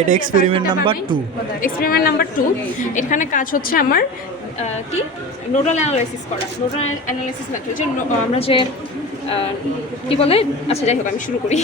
এটা experiment number 2। Experiment number 2 এখানে কাজ হচ্ছে আমার কি নোডাল অ্যানালাইসিস করা। নোডাল অ্যানালাইসিস মেথড যে আমরা যে কি বলে, আচ্ছা যাই হোক আমি শুরু করি।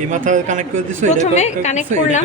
এই মাথা কানেক্ট করে দিছো, প্রথমে কানেক্ট করলাম,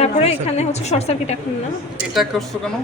তারপরে এখানে হচ্ছে শর্ট সার্কিট। এখন না এটা করছো কেন?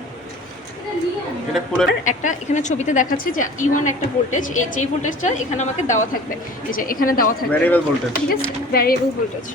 এটা কুলার একটা এখানে ছবিতে দেখাচ্ছে যে E1 একটা ভোল্টেজ, এই যে ভোল্টেজটা এখানে আমাকে দেওয়া থাকবে, এই যে এখানে দেওয়া থাকবে ভ্যারিয়েবল ভোল্টেজ। ঠিক আছে, ভ্যারিয়েবল ভোল্টেজ।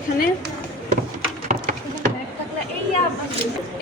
এখানে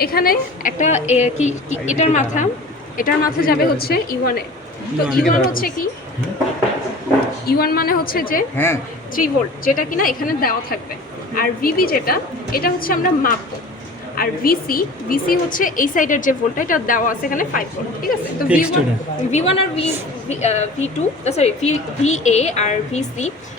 এখানে একটা এটার মাথা যাবে হচ্ছে E1 এ। তো E1 হচ্ছে কি, E1 মানে হচ্ছে যে হ্যাঁ 3 ভোল্ট, যেটা কিনা এখানে দেওয়া থাকবে। আর VB যেটা, এটা হচ্ছে আমরা মাপবো। আর VC হচ্ছে এই সাইডের যে ভোল্টটা, এটা দেওয়া আছে এখানে 5 ভোল্ট। ঠিক আছে, তো V1 আর V2 সরি VA আর VC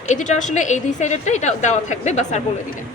এই দুটো আসলে এই দুই সাইডেরটা এটা দেওয়া থাকবে, বা স্যার বলে দিবেন।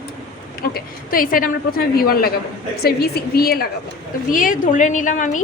ওকে, তো এই সাইডে আমরা প্রথমে V1 লাগাবো, সরি VA লাগাবো। তো VA ধরে নিলাম আমি,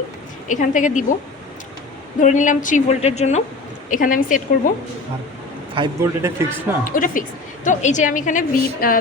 এখান থেকে দিব, ধরে নিলাম 3 ভোল্টের জন্য। এখানে আমি সেট করব, আর 5 ভোল্ট এটা ফিক্স না, ওটা ফিক্স। তো এই যে আমি এখানে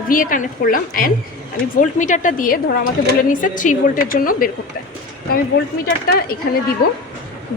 VA কানেক্ট করলাম, অ্যান্ড আমি ভোল্ট মিটারটা দিয়ে, ধরো আমাকে বলে নিচ্ছে 3 ভোল্টের জন্য বের করতে। তো আমি ভোল্ট মিটারটা এখানে দিব,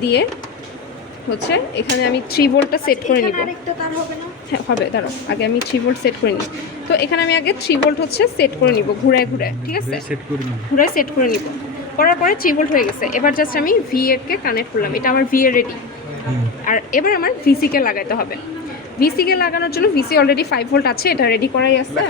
দিয়ে হচ্ছে এখানে আমি 3 ভোল্টটা সেট করে নিব। হ্যাঁ হবে, দাঁড়াও আগে আমি 3 ভোল্ট সেট করে নিই। তো এখানে আমি আগে 3 ভোল্ট হচ্ছে সেট করে নিব ঘুরায় ঘুরায়। ঠিক আছে, সেট করে নিব, ঘুরায় সেট করে নিব। করার পরে 3 ভোল্ট হয়ে গেছে। এবার জাস্ট আমি VA কে কানেক্ট করলাম, এটা আমার VA রেডি। আর এবার আমার VC কে লাগাইতে হবে। VC কে লাগানোর জন্য VC অলরেডি 5 ভোল্ট আছে, এটা রেডি করাই আছে।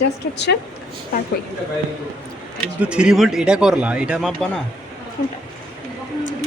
জাস্ট হচ্ছে তারপরে কিন্তু 3 ভোল্ট এটা করলা, এটা মাপবা না? কোনটা?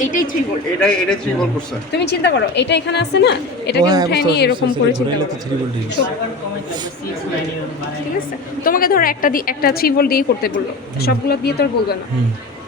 এইটাই 3 ভোল্ট। এটাই 3 ভোল্ট করছে। তুমি চিন্তা করো, এটা এখানে আছে না, এটাকে উঠায় নিয়ে এরকম করে চিন্তা করো। 3 ভোল্ট ঠিক আছে, তোমাকে ধরো একটা 3 ভোল্ট দিয়ে করতে বললো, সবগুলো দিয়ে তো আর বলবো না।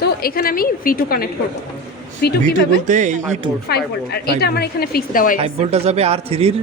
তো এখানে আমি V2 কানেক্ট করব। V2 কিভাবে? বলতে E2 5 ভোল্ট। আর এটা আমার এখানে ফিক্স দেওয়াই আছে। 5 ভোল্টটা যাবে R3 এর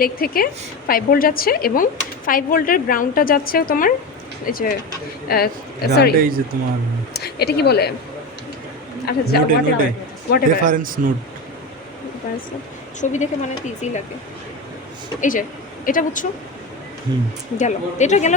লেগ থেকে 5 ভোল্ট যাচ্ছে, এবং 5 ভোল্টের গ্রাউন্ডটা যাচ্ছে তোমার এই যে সরি এই যে তোমার এটা কি বলে, আচ্ছা হোয়াটএভার রেফারেন্স নোড। ছবি দেখে মানে ইজি লাগে। এই যে এটা বুঝছো, গেল, এটা গেল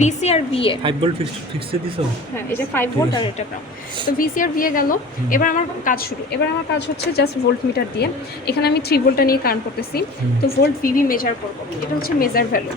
VC আর VA। 5 ভোল্ট ফিক্সে দিছো? হ্যাঁ, এই যে 5 ভোল্ট আর এটা গ্রাউন্ড। তো VC আর VA গেল। এবার আমার কাজ শুরু। এবার আমার কাজ হচ্ছে জাস্ট ভোল্ট মিটার দিয়ে, এখানে আমি 3 ভোল্টটা নিয়ে কাউন্ট করতেছি। তো ভোল্ট VB মেজার করব। এটা হচ্ছে মেজার ভ্যালু।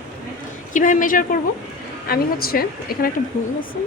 কিভাবে মেজার করব? আমি হচ্ছে এখানে একটা ভুল আছে,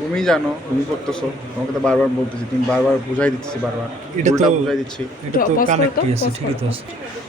তুমি জানো, তুমি করতেছো, তোমাকে তো বারবার বলতেছি, তুমি বারবার বুঝাই দিচ্ছি, বারবার এটা তো বুঝাই দিচ্ছি। এটা তো কানেক্টই আছে, ঠিকই তো আছে।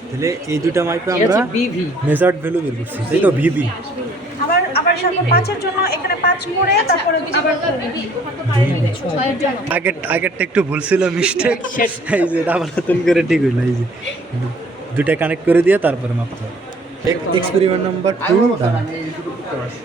তাহলে এই দুটো মাইপে আমরা মেজার্ড ভ্যালু বের করছি, তাই তো? VB আবার সাথে 5 এর জন্য এখানে 5 করে তারপরে আগেরটা একটু ভুল ছিল, মিস্টেক। এই যে ডাবল নতুন করে ঠিক হইল, এই যে দুটা কানেক্ট করে দিয়ে তারপরে মাপতে হবে। Experiment number 2।